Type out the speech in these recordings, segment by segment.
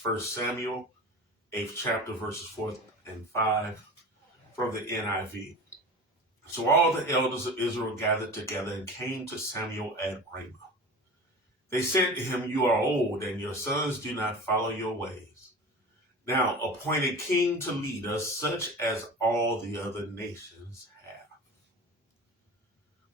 First Samuel, 8th chapter, verses 4 and 5 from the NIV. So all the elders of Israel gathered together and came to Samuel at Ramah. They said to him, "You are old, and your sons do not follow your ways. Now appoint a king to lead us, such as all the other nations have."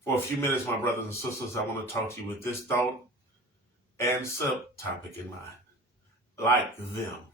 For a few minutes, my brothers and sisters, I want to talk to you with this thought and subtopic in mind. Like them.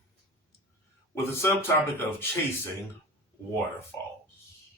With the subtopic of chasing waterfalls.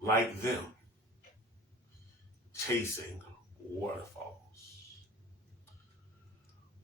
Like them. Chasing waterfalls.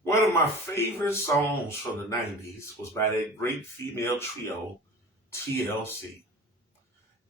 One of my favorite songs from the 90s was by that great female trio, TLC,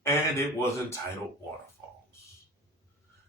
and it was entitled Waterfalls.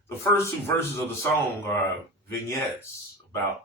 The first two verses of the song are vignettes about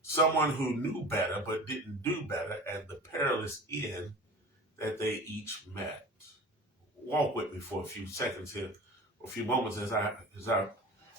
someone who knew better but didn't do better and the perilous end that they each met. Walk with me for a few seconds here, a few moments as I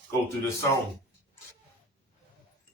go through this song,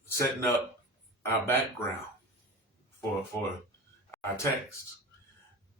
setting up our background for our text.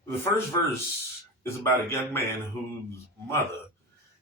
The first verse is about a young man whose mother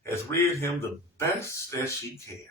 has reared him the best that she can.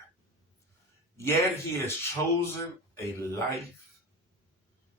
Yet he has chosen a life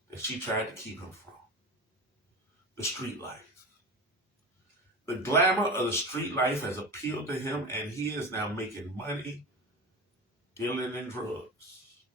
that she tried to keep him from. The street life. The glamour of the street life has appealed to him, and he is now making money dealing in drugs.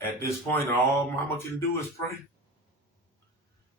At this point, all mama can do is pray.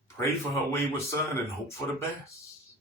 Pray for her wayward son and hope for the best.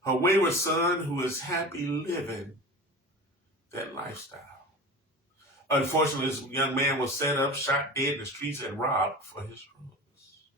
Her wayward son who is happy living that lifestyle. Unfortunately, this young man was set up, shot dead in the streets, and robbed for his drugs.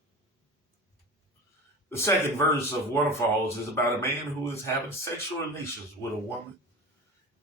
The second verse of Waterfalls is about a man who is having sexual relations with a woman,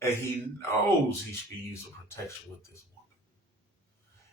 and he knows he should be using protection with this woman.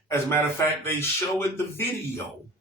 As a matter of fact, they show in the video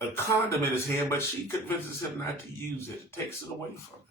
a condom in his hand, but she convinces him not to use it, takes it away from him.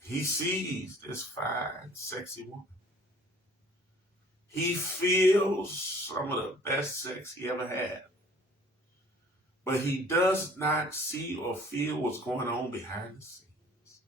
He sees this fine, sexy woman. He feels some of the best sex he ever had. But he does not see or feel what's going on behind the scenes.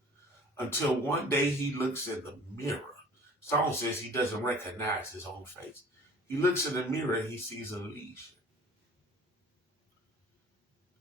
Until one day he looks in the mirror. Song says he doesn't recognize his own face. He looks in the mirror and he sees a lesion.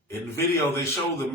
In the video, they show the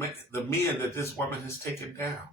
men that this woman has taken down.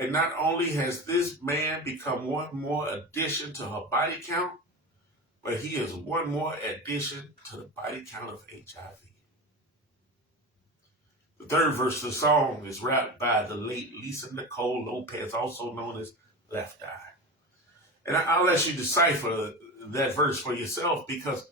And not only has this man become one more addition to her body count, but he is one more addition to the body count of HIV. The third verse of the song is rapped by the late Lisa Nicole Lopez, also known as Left Eye. And I'll let you decipher that verse for yourself, because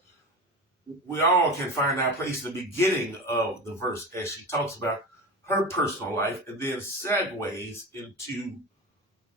we all can find our place in the beginning of the verse as she talks about her personal life and then segues into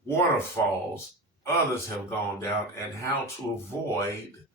waterfalls others have gone down and how to avoid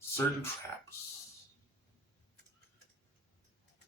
certain traps.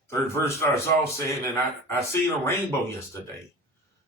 Third verse starts off saying, "And I seen a rainbow yesterday,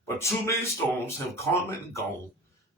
but too many storms have come and gone,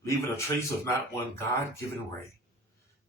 leaving a trace of not one God-given ray.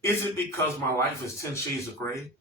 Is it because my life is 10 shades of gray?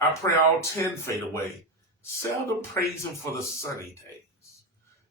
I pray all 10 fade away. Seldom praise him for the sunny days.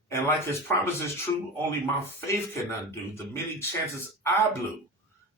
And like his promise is true, only my faith can undo the many chances I blew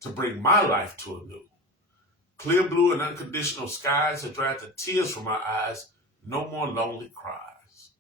to bring my life to a new. Clear blue and unconditional skies have dried the tears from my eyes, no more lonely cries.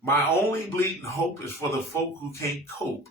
My only bleeding hope is for the folk who can't cope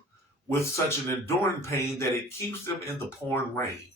with such an enduring pain that it keeps them in the pouring rain.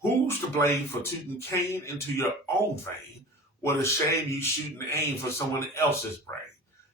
Who's to blame for tooting cane into your own vein? What a shame you shoot and aim for someone else's brain.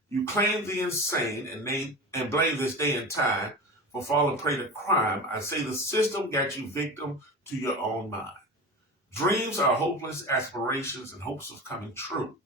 You claim the insane and blame this day and time for falling prey to crime. I say the system got you victim to your own mind. Dreams are hopeless aspirations and hopes of coming true.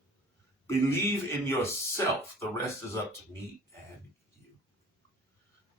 Believe in yourself. The rest is up to me and you."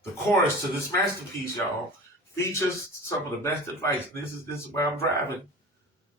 The chorus to this masterpiece, y'all, features some of the best advice. This is where I'm driving.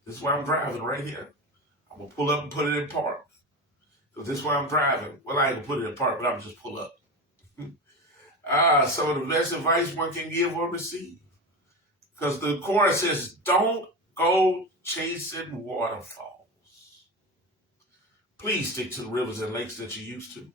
This is where I'm driving right here. I'm going to pull up and put it in park. So this is where I'm driving. Well, I ain't going to put it in park, but I'm just pull up. Some of the best advice one can give or receive. Because the chorus says, don't go chasing waterfalls. Please stick to the rivers and lakes that you used to.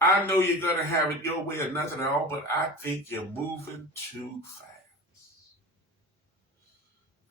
I know you're going to have it your way or nothing at all, but I think you're moving too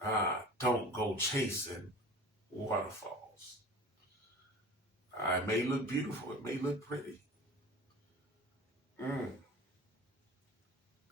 fast. Don't go chasing waterfalls. It may look beautiful. It may look pretty.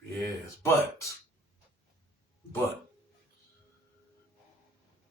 Yes, but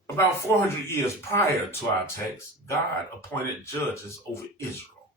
about 400 years prior to our text, God appointed judges over Israel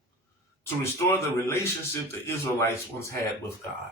to restore the relationship the Israelites once had with God,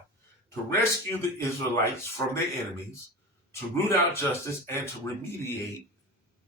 to rescue the Israelites from their enemies, to root out justice, and to remediate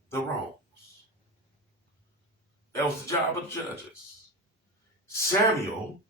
the wrongs. That was the job of judges. Samuel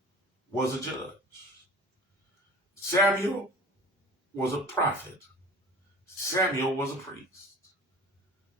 was a judge. Samuel was a prophet. Samuel was a priest.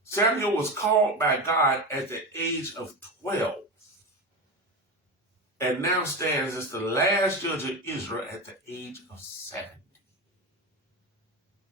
Samuel was called by God at the age of 12 and now stands as the last judge of Israel at the age of 70.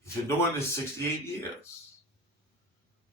He's been doing this 68 years.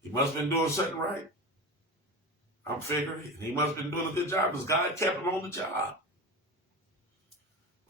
He must have been doing something right. I'm figuring. He must have been doing a good job because God kept him on the job.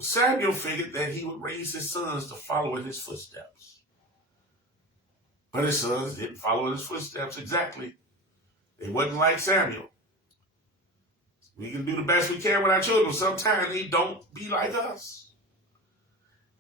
Samuel figured that he would raise his sons to follow in his footsteps. But his sons didn't follow in his footsteps exactly. They wasn't like Samuel. We can do the best we can with our children. Sometimes they don't be like us.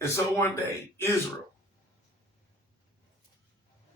And so one day, Israel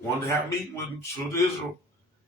wanted to have a meeting with him. Children of Israel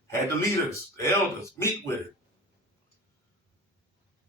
had the leaders, the elders, meet with him.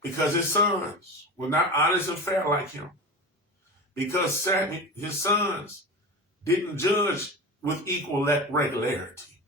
Because his sons were not honest and fair like him. Because his sons didn't judge with equal regularity.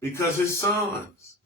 Because his sons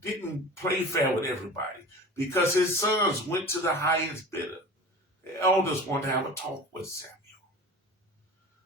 didn't play fair with everybody. Because his sons went to the highest bidder. The elders wanted to have a talk with Samuel.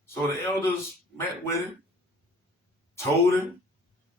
So the elders met with him, told him,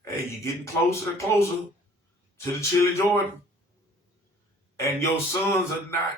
hey, you're getting closer and closer to the chilly Jordan. And your sons are not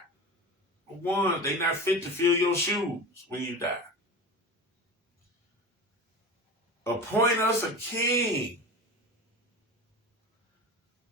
ones. They're not fit to fill your shoes when you die. Appoint us a king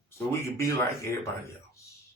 so we can be like everybody else.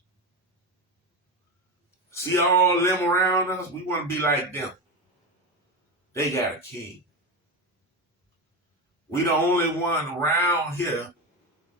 See all them around us? We want to be like them. They got a king. We the only one around here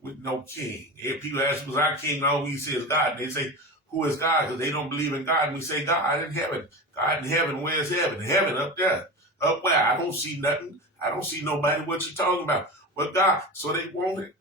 with no king. If people ask who's our king, all we say is God. And they say, who is God? Because they don't believe in God. And we say, God in heaven. God in heaven, where's heaven? Heaven up there. Up where? I don't see nothing. I don't see nobody. What you talking about? But God. So they want it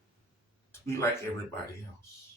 to be like everybody else.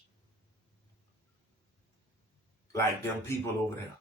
Like them people over there.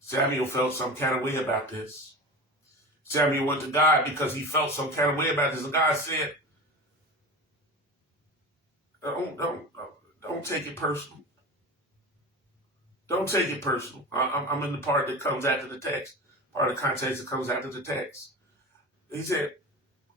Samuel felt some kind of way about this. Samuel went to God because he felt some kind of way about this. And God said, don't take it personal. Don't take it personal. I'm in the part that comes after the text. Part of the context that comes after the text. He said,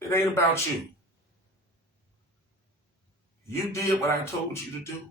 it ain't about you. You did what I told you to do.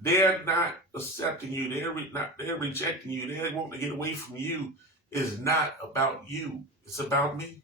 They're not accepting you. They're rejecting you. They're wanting to get away from you. It's not about you. It's about me.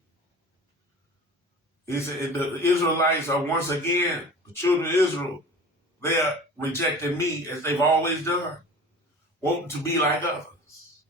He said, the Israelites are once again, the children of Israel, they are rejecting me as they've always done, wanting to be like others.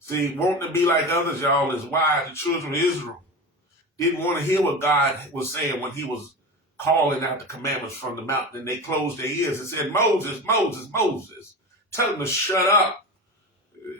See, wanting to be like others, y'all, is why the children of Israel didn't want to hear what God was saying when he was calling out the commandments from the mountain, and they closed their ears and said, Moses, Moses, Moses, tell them to shut up.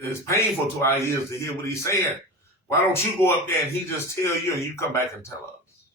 It's painful to our ears to hear what he's saying. Why don't you go up there and he just tell you and you come back and tell us?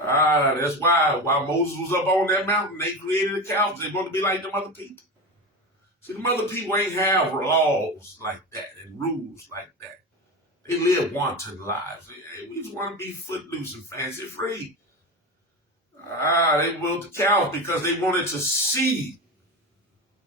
That's why while Moses was up on that mountain, they created a calf. They want to be like them other people. See, them other people ain't have laws like that and rules like that. They live wanton lives. We just want to be footloose and fancy free. They built the calf because they wanted to see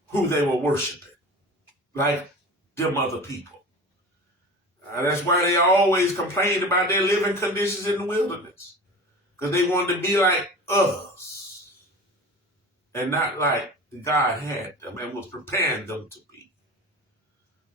who they were worshiping, like them other people. That's why they always complained about their living conditions in the wilderness, because they wanted to be like others and not like God had them and was preparing them to be.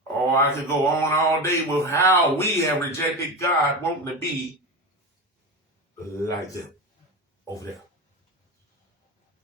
Oh, I could go on all day with how we have rejected God, wanting to be like them over there.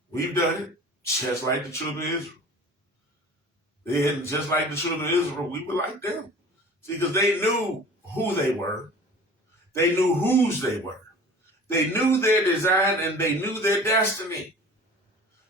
We've done it just like the children of Israel. Then, just like the children of Israel, we were like them. See, because they knew who they were. They knew whose they were. They knew their design and they knew their destiny.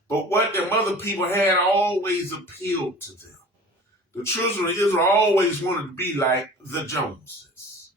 But what their mother people had always appealed to them. The children of Israel always wanted to be like the Joneses.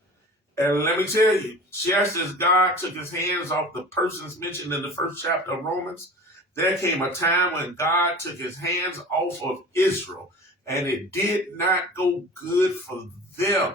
And let me tell you, just as God took his hands off the persons mentioned in the first chapter of Romans, there came a time when God took his hands off of Israel, and it did not go good for them.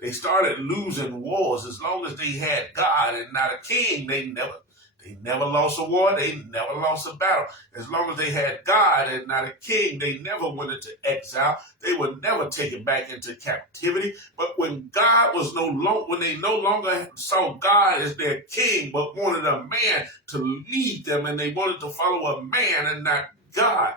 They started losing wars. As long as they had God and not a king, they never lost a war. They never lost a battle. As long as they had God and not a king, they never went into exile. They were never taken back into captivity. But when when they no longer saw God as their king, but wanted a man to lead them, and they wanted to follow a man and not God,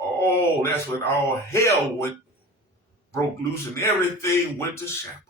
oh, that's when all hell broke loose and everything went to shambles.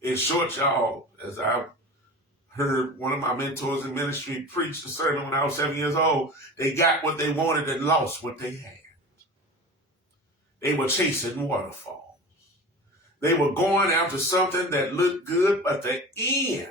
In short, y'all, as I heard one of my mentors in ministry preach a sermon when I was 7 years old, they got what they wanted and lost what they had. They were chasing waterfalls. They were going after something that looked good, but the end,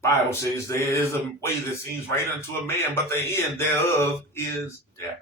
Bible says, there is a way that seems right unto a man, but the end thereof is death.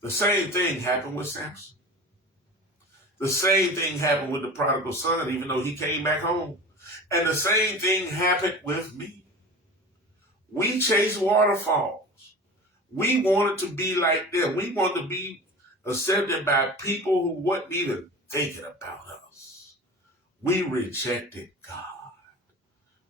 The same thing happened with Samson. The same thing happened with the prodigal son, even though he came back home. And the same thing happened with me. We chase waterfalls. We wanted to be like them. We wanted to be accepted by people who wasn't even thinking about us. We rejected God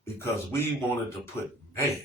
because we wanted to put man.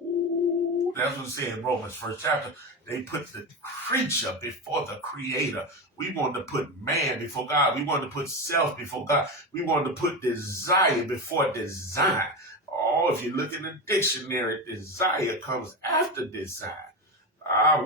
Ooh, that's what it says in Romans 1st chapter. They put the creature before the creator. We wanted to put man before God. We wanted to put self before God. We wanted to put desire before design. Oh, if you look in the dictionary, desire comes after design.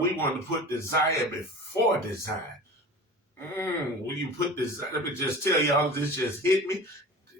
We wanted to put desire before design. When you put desire, let me just tell y'all, this just hit me.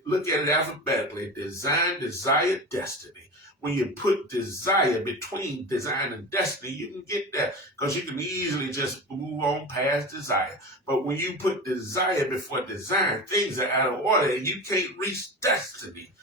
Look at it alphabetically. Design, desire, destiny. When you put desire between design and destiny, you can get that because you can easily just move on past desire. But when you put desire before design, things are out of order and you can't reach destiny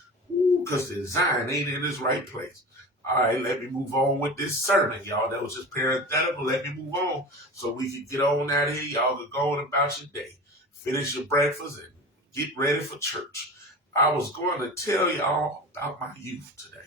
because design ain't in its right place. All right, let me move on with this sermon, y'all. That was just parenthetical. Let me move on so we can get on out of here. Y'all can go on about your day. Finish your breakfast and get ready for church. I was going to tell y'all about my youth today.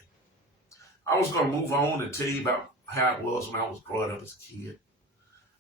I was going to move on and tell you about how it was when I was growing up as a kid.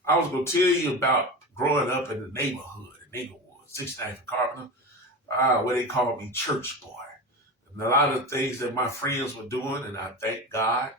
I was going to tell you about growing up in the neighborhood, in Inglewood, 69th Carpenter, where they called me church boy. And a lot of things that my friends were doing, and I thank God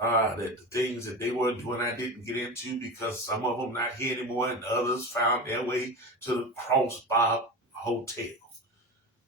that the things that they were doing I didn't get into because some of them not here anymore and others found their way to the Crossbar Hotel.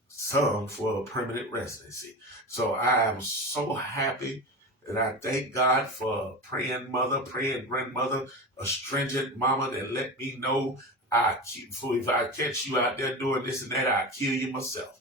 Some for a permanent residency. So I am so happy and I thank God for a praying mother, praying grandmother, a stringent mama that let me know if I catch you out there doing this and that, I'll kill you myself.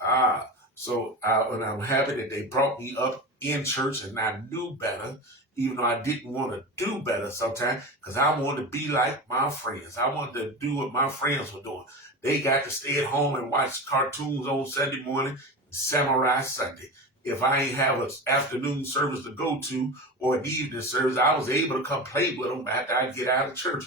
And I'm happy that they brought me up in church and I knew better, even though I didn't want to do better sometimes because I wanted to be like my friends. I wanted to do what my friends were doing. They got to stay at home and watch cartoons on Sunday morning, Samurai Sunday. If I ain't have an afternoon service to go to or an evening service, I was able to come play with them after I get out of church.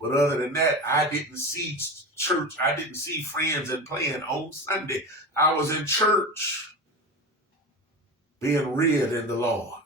But other than that, I didn't see church. I didn't see friends and playing on Sunday. I was in church being reared in the Lord.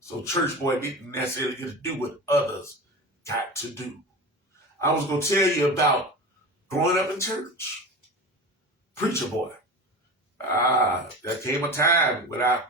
So church boy didn't necessarily get to do what others got to do. I was going to tell you about growing up in church. Preacher boy. There came a time when I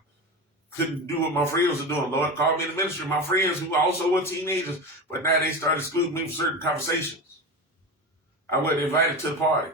couldn't do what my friends were doing. Lord called me in the ministry. My friends who also were teenagers, but now they started excluding me from certain conversations. I wasn't invited to the party.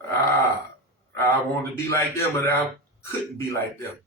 I wanted to be like them, but I couldn't be like them.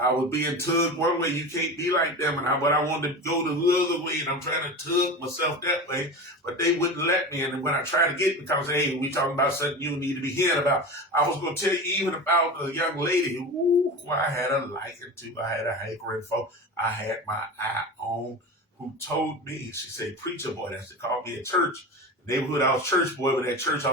I was being tugged one way. You can't be like them. But I wanted to go the other way, and I'm trying to tug myself that way. But they wouldn't let me. And when I tried to get in the conversation, hey, we talking about something you need to be hearing about. I was going to tell you even about a young lady who I had a liking to. I had a hankering for. I had my eye on, who told me, she said, preacher boy. That's what they called me at church. The neighborhood, I was church boy, but at church, I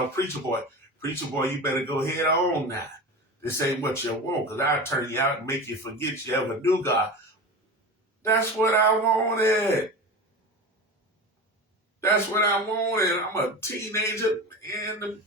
was preacher boy. Preacher boy, you better go head on now. This ain't what you want, because I'll turn you out and make you forget you ever knew God. That's what I wanted. That's what I wanted. I'm a teenager and the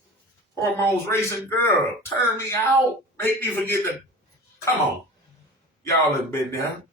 hormones racing girl. Turn me out. Make me forget to, come on. Y'all have been there.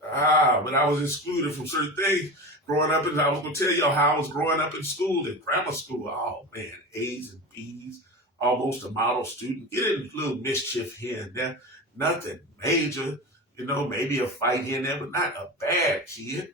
But I was excluded from certain things growing up. And I was going to tell y'all how I was growing up in school, in grammar school. Oh, man, A's and B's. Almost a model student, getting a little mischief here and there, nothing major, maybe a fight here and there, but not a bad kid,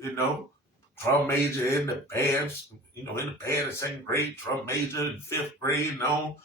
drum major in the band, in the band in second grade, drum major in fifth grade, and on.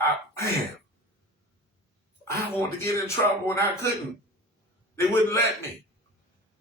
I wanted to get in trouble and I couldn't. They wouldn't let me.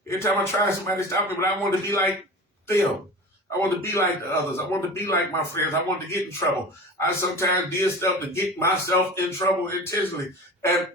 Every time I tried, somebody stopped me, but I wanted to be like them. I wanted to be like the others. I wanted to be like my friends. I wanted to get in trouble. I sometimes did stuff to get myself in trouble intentionally, and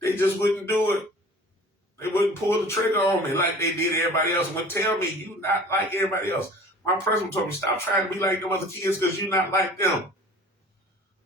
they just wouldn't do it. They wouldn't pull the trigger on me like they did everybody else and would tell me, you not like everybody else. My principal told me, stop trying to be like them other kids because you're not like them.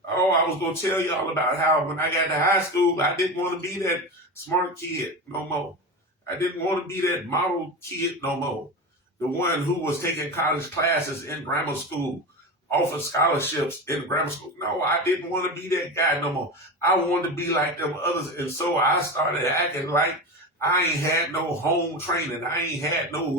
Oh, I was going to tell y'all about how when I got to high school, I didn't want to be that smart kid no more. I didn't want to be that model kid no more. The one who was taking college classes in grammar school, offered scholarships in grammar school. No, I didn't want to be that guy no more. I wanted to be like them others. And so I started acting like I ain't had no home training. I ain't had no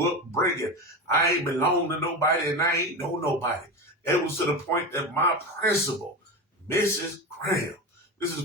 upbringing. I ain't belong to nobody and I ain't know nobody. It was to the point that my principal, Mrs.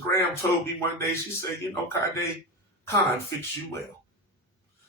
Graham told me one day, she said, Kanye, con fix you well.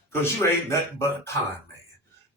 Because you ain't nothing but a con man.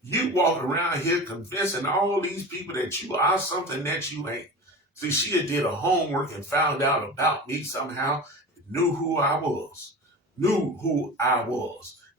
You walk around here convincing all these people that you are something that you ain't. See, she had did her homework and found out about me somehow, knew who I was.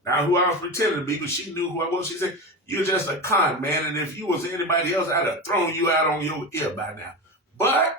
Now, who I was pretending to be, but she knew who I was. She said, you're just a con man, and if you was anybody else, I'd have thrown you out on your ear by now. But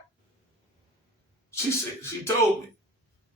she told me,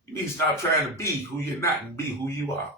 you need to stop trying to be who you're not and be who you are.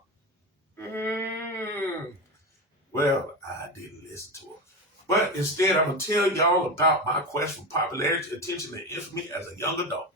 Well, I didn't listen to her. But instead, I'm going to tell y'all about my quest for popularity, attention, and infamy as a young adult.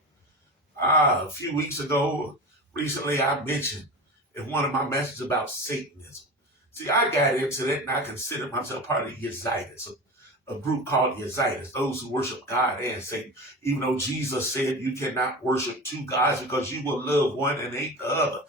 A few weeks ago, recently, I mentioned in one of my messages about Satanism. See, I got into that and I consider myself part of the Yazites, a group called Yazites, those who worship God and Satan. Even though Jesus said you cannot worship two gods because you will love one and hate the other.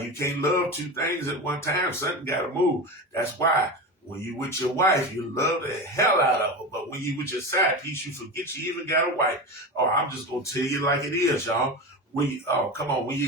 You can't love two things at one time. Something got to move. That's why when you with your wife, you love the hell out of her. But when you with your side piece, you forget you even got a wife. Oh, I'm just going to tell you like it is, y'all. When you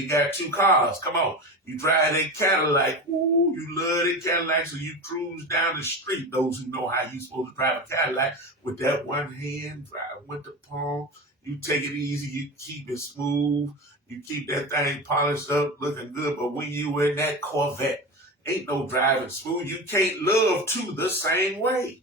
got two cars, come on. You drive that Cadillac. Ooh, you love that Cadillac, so you cruise down the street. Those who know how you supposed to drive a Cadillac with that one hand, driving with the palm. You take it easy. You keep it smooth. You keep that thing polished up, looking good. But when you in that Corvette, ain't no driving smooth. You can't love two the same way.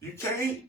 You can't.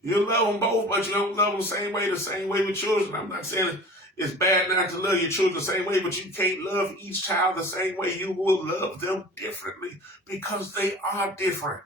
You love them both, but you don't love them the same way with children. I'm not saying it's bad not to love your children the same way, but you can't love each child the same way. You will love them differently because they are different.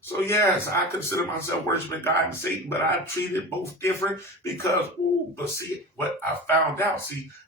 So yes, I consider myself worshiping God and Satan, but I treated both different because, but see, what I found out,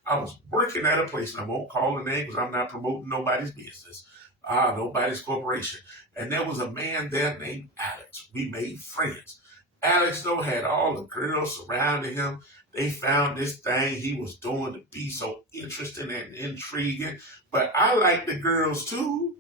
I was working at a place, and I won't call the name because I'm not promoting nobody's business, nobody's corporation. And there was a man there named Alex. We made friends. Alex, though, had all the girls surrounding him. They found this thing he was doing to be so interesting and intriguing. But I liked the girls, too.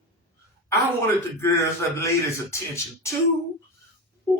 I wanted the girls and the ladies' attention, too.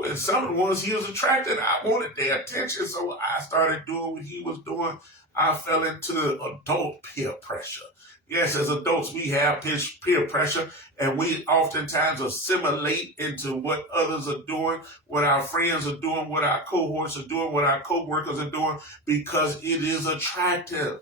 And some of the ones he was attracted, I wanted their attention. So I started doing what he was doing. I fell into adult peer pressure. Yes, as adults, we have peer pressure, and we oftentimes assimilate into what others are doing, what our friends are doing, what our cohorts are doing, what our co-workers are doing, because it is attractive.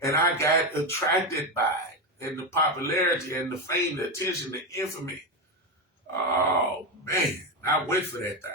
And I got attracted by it, and the popularity and the fame, the attention, the infamy. Oh, man, I went for that thing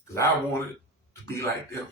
because I wanted to be like them.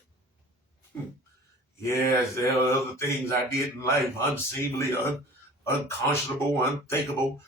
Yes, there are other things I did in life, unseemly, unconscionable, unthinkable,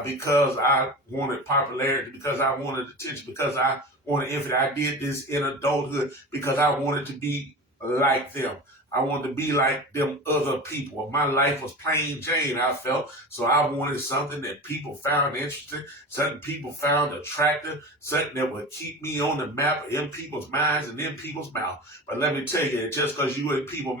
because I wanted popularity, because I wanted attention, because I wanted infamy. I did this in adulthood because I wanted to be like them. I wanted to be like them other people. My life was plain Jane, I felt. So I wanted something that people found interesting, something people found attractive, something that would keep me on the map in people's minds and in people's mouth. But let me tell you, just because you in people's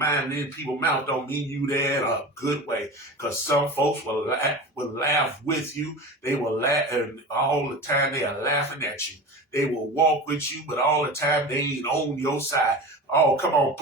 mind and in people's mouth don't mean you there in a good way. Because some folks will laugh with you. They will laugh, and all the time they are laughing at you. They will walk with you, but all the time they ain't on your side. Oh, come on,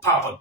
Papa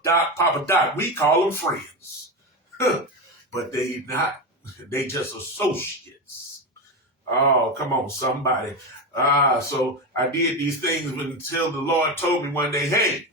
Doc. We call them friends. But they not. They just associates. Oh, come on, somebody. So I did these things until the Lord told me one day, hey,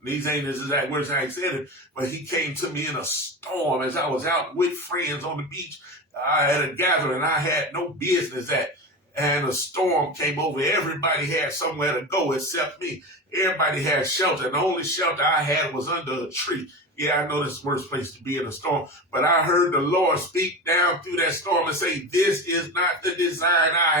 these ain't his exact words I said it, but he came to me in a storm as I was out with friends on the beach. I had a gathering I had no business at. And a storm came over. Everybody had somewhere to go except me. Everybody had shelter. And the only shelter I had was under a tree. Yeah, I know this is the worst place to be in a storm. But I heard the Lord speak down through that storm and say, this is not the design I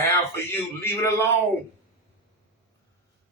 have for you. Leave it alone.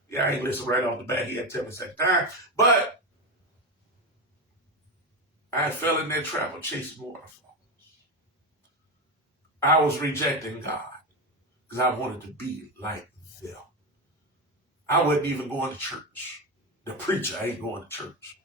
Yeah, I ain't listening right off the bat. He had to tell me a second time. But I fell in that trap of chasing waterfalls. I was rejecting God because I wanted to be like them. I wasn't even going to church. The preacher ain't going to church.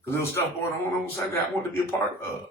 Because there was stuff going on Sunday I wanted to be a part of.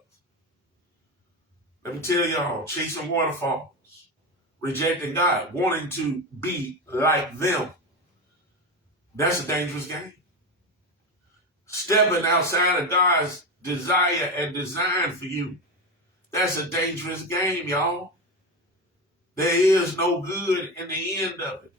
Let me tell y'all, chasing waterfalls, rejecting God, wanting to be like them. That's a dangerous game. Stepping outside of God's desire and design for you. That's a dangerous game, y'all. There is no good in the end of it.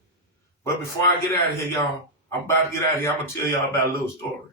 But before I get out of here, y'all, I'm about to get out of here. I'm going to tell y'all about a little story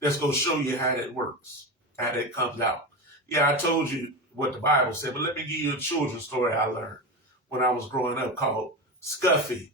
that's going to show you how that works, how that comes out. Yeah, I told you what the Bible said, but let me give you a children's story I learned when I was growing up called Scuffy,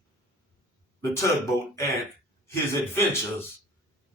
the Tugboat, and His Adventures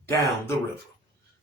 Down the River.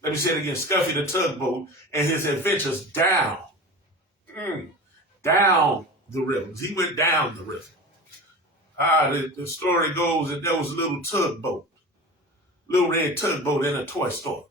Let me say it again, Scuffy, the Tugboat, and His Adventures down the river. He went down the river. The story goes that there was a little tugboat, little red tugboat in a toy store.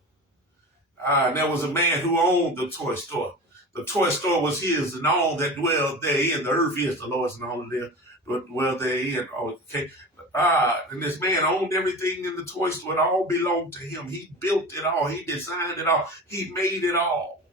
And there was a man who owned the toy store. The toy store was his, and all that dwelled therein. The earth is the Lord's, and all that dwell therein. Okay. And this man owned everything in the toy store. It all belonged to him. He built it all. He designed it all. He made it all,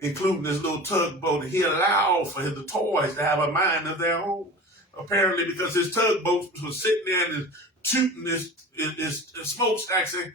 including this little tugboat. And he allowed for the toys to have a mind of their own. Apparently, because his tugboat was sitting there and tooting his smokestack saying,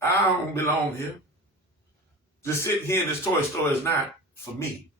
I don't belong here. Just sitting here in this toy store is not for me.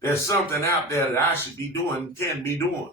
There's something out there that I should be doing, can be doing,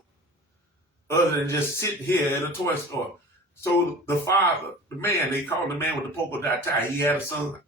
other than just sitting here in a toy store. So the father, the man, they called the man with the polka dot tie, he had a son.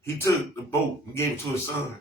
He took the boat and gave it to his son.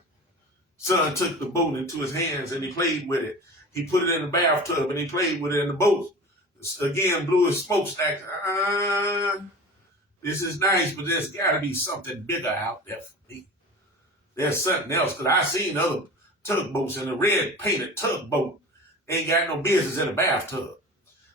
Son took the boat into his hands and he played with it. He put it in the bathtub and he played with it in the boat. Again, blew his smokestack. This is nice, but there's got to be something bigger out there for me. There's something else, because I seen other tugboats, and the red painted tugboat ain't got no business in a bathtub.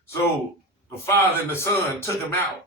So the father and the son took him out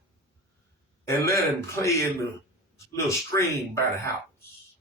and let him play in the little stream by the house.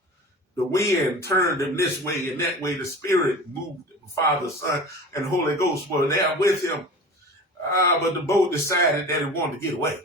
The wind turned him this way and that way. The Spirit moved him. The Father, Son, and the Holy Ghost were there with him. But the boat decided that it wanted to get away.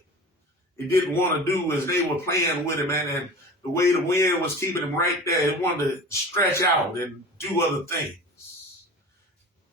It didn't want to do as they were playing with him, and the way the wind was keeping him right there, it wanted to stretch out and do other things.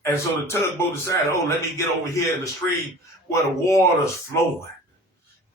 And so the tugboat decided, let me get over here in the stream where the water's flowing.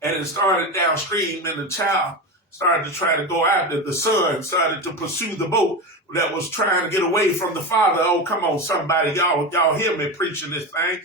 And it started downstream, and the child started to try to go after the son, started to pursue the boat that was trying to get away from the father. Oh, come on, somebody. Y'all hear me preaching this thing.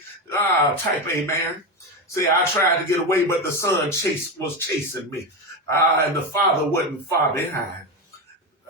Type amen. See, I tried to get away, but the son was chasing me. And the father wasn't far behind.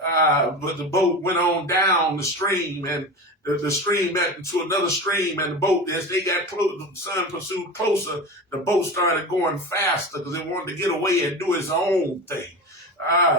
But the boat went on down the stream, and the stream met into another stream, and the boat, as they got close, the son pursued closer, the boat started going faster because it wanted to get away and do its own thing.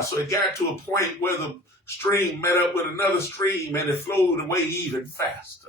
So it got to a point where the stream met up with another stream, and it flowed away even faster.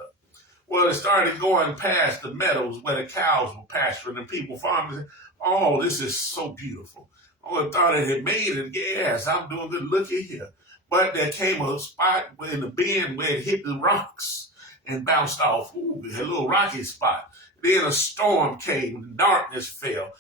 Well, it started going past the meadows where the cows were pasturing and people farming. Oh, this is so beautiful. Oh, I thought it had made it. Yes, I'm doing good. Look at here. But there came a spot in the bend where it hit the rocks and bounced off. Ooh, a little rocky spot. Then a storm came and darkness fell.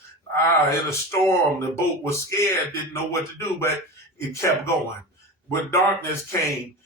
In a storm, the boat was scared, didn't know what to do, but it kept going. When darkness came,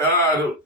the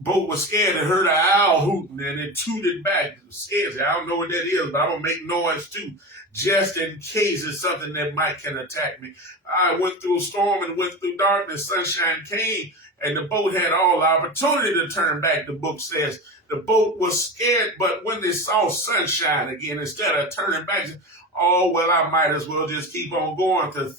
boat was scared. It heard an owl hooting and it tooted back. It was scared. I don't know what that is, but I'm going to make noise too, just in case it's something that can attack me. I went through a storm and went through darkness. Sunshine came, and the boat had all the opportunity to turn back, the book says. The boat was scared, but when they saw sunshine again, instead of turning back, oh, well, I might as well just keep on going because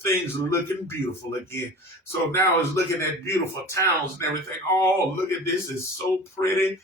things are looking beautiful again. So now it's looking at beautiful towns and everything. Oh, look at this. It's so pretty.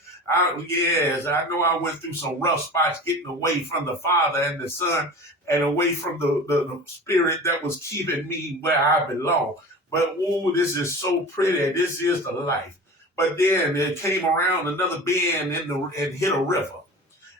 Yes, I know I went through some rough spots getting away from the father and the son and away from the spirit that was keeping me where I belong. But, oh, this is so pretty. This is the life. But then it came around another bend and hit a river.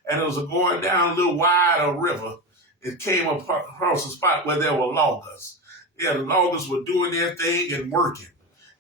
And it was going down a little wider river. It came across a spot where there were loggers. Yeah, the loggers were doing their thing and working.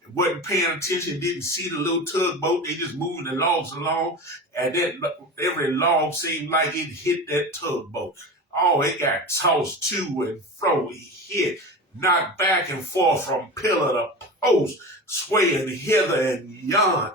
It wasn't paying attention, didn't see the little tugboat. They just moving the logs along. And then every log seemed like it hit that tugboat. Oh, it got tossed to and fro. It hit, knocked back and forth from pillar to post, swaying hither and yon.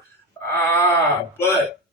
But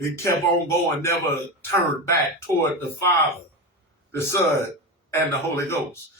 it kept on going, never turned back toward the Father, the Son, and the Holy Ghost.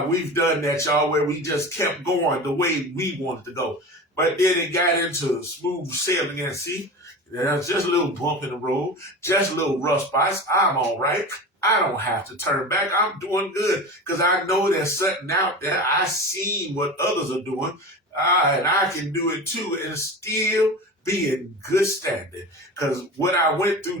We've done that, y'all, where we just kept going the way we wanted to go. But then it got into smooth sailing, and see, there's just a little bump in the road, just a little rough spots. I'm all right. I don't have to turn back. I'm doing good because I know there's something out there. I see what others are doing, and I can do it too and still be in good standing because what I went through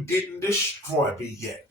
didn't destroy me yet.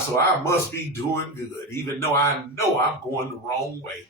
So I must be doing good, even though I know I'm going the wrong way.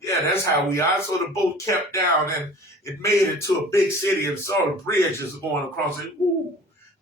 Yeah, that's how we are. So the boat kept down and it made it to a big city and saw the bridges going across it. Ooh,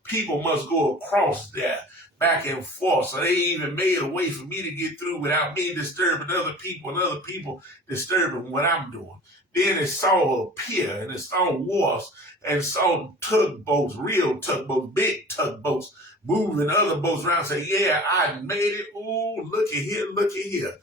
people must go across there back and forth. So they even made a way for me to get through without me disturbing other people and other people disturbing what I'm doing. Then it saw a pier and it saw wharfs and saw tugboats, real tugboats, big tugboats, moving other boats around. Say, yeah, I made it. Ooh, look at here, look at here.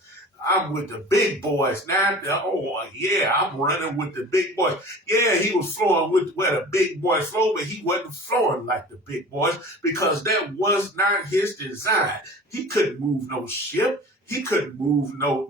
I'm with the big boys now. Oh, yeah, I'm running with the big boys. Yeah, he was flowing with where the big boys flow, but he wasn't flowing like the big boys because that was not his design. He couldn't move no ship. He couldn't move no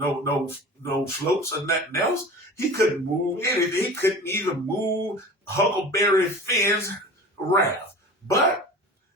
floats or nothing else. He couldn't move anything. He couldn't even move Huckleberry Finn's raft. But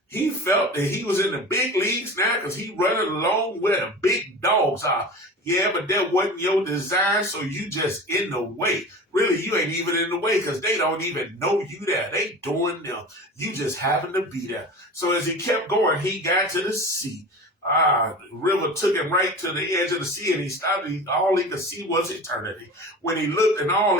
he felt that he was in the big leagues now because he running along where the big dogs are. Yeah, but that wasn't your design, so you just in the way. Really, you ain't even in the way because they don't even know you there. They doing them. You just happen to be there. So as he kept going, he got to the sea. The river took him right to the edge of the sea, and he stopped. All he could see was eternity. When he looked, and all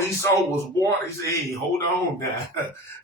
he saw was water, he said, hey, hold on now.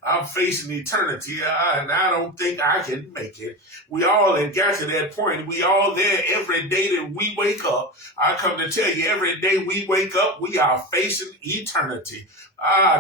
I'm facing eternity, and I don't think I can make it. We all have got to that point. We all there every day that we wake up. I come to tell you, every day we wake up, we are facing eternity.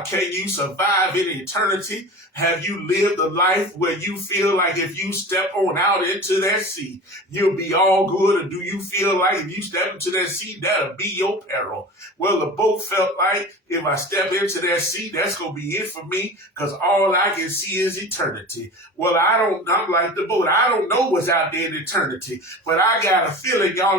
Can you survive in eternity? Have you lived a life where you feel like if you step on out into that sea, you'll be all good? Or do you feel like if you step into that sea, that'll be your peril? Well, the boat felt like if I step into that sea, that's going to be it for me because all I can see is eternity. Well, I'm like the boat. I don't know what's out there in eternity, but I got a feeling, y'all,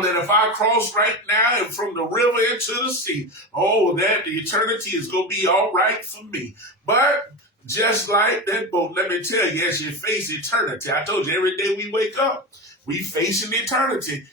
that if I cross right now and from the river into the sea, that the eternity is going to be all right for me. But just like that boat, let me tell you, as you face eternity, I told you every day we wake up, we facing eternity.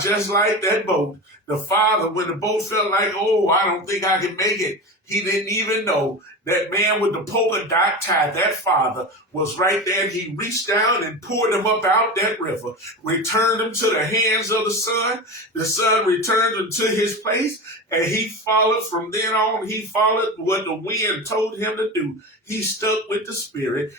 Just like that boat, the father, when the boat felt like, I don't think I can make it, he didn't even know that man with the polka dot tie, that father, was right there. He reached down and poured him up out that river, returned him to the hands of the son. The son returned him to his place, and he followed from then on. He followed what the wind told him to do. He stuck with the Spirit.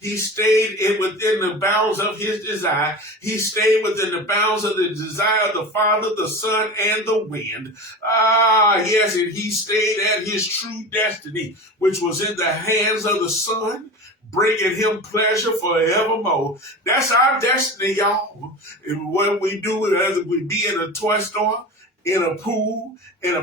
He stayed within the bounds of his desire. He stayed within the bounds of the desire of the Father, the Son, and the wind. Yes, and he stayed at his true destiny, which was in the hands of the Son, bringing him pleasure forevermore. That's our destiny, y'all. And what we do, whether we be in a toy store, in a pool, in a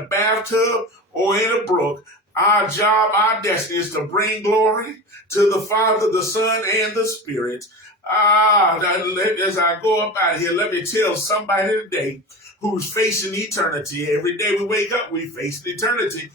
bathtub, or in a brook, our job, our destiny is to bring glory to the Father, the Son, and the Spirit. As I go up out of here, let me tell somebody today who's facing eternity. Every day we wake up, we face eternity.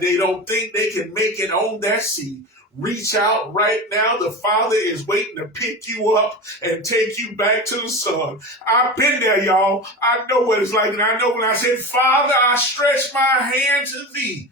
They don't think they can make it on that sea. Reach out right now. The Father is waiting to pick you up and take you back to the Son. I've been there, y'all. I know what it's like. And I know when I said, Father, I stretch my hand to thee.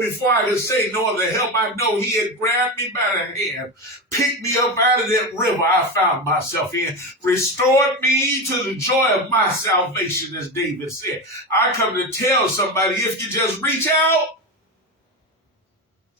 Before I could say no other help, I know he had grabbed me by the hand, picked me up out of that river I found myself in, restored me to the joy of my salvation, as David said. I come to tell somebody, if you just reach out,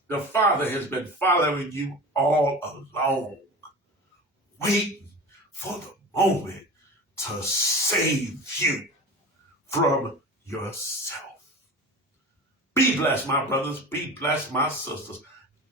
the Father has been following you all along, waiting for the moment to save you from yourself. Be blessed, my brothers. Be blessed, my sisters.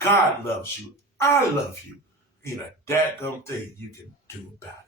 God loves you. I love you. Ain't a dadgum thing you can do about it.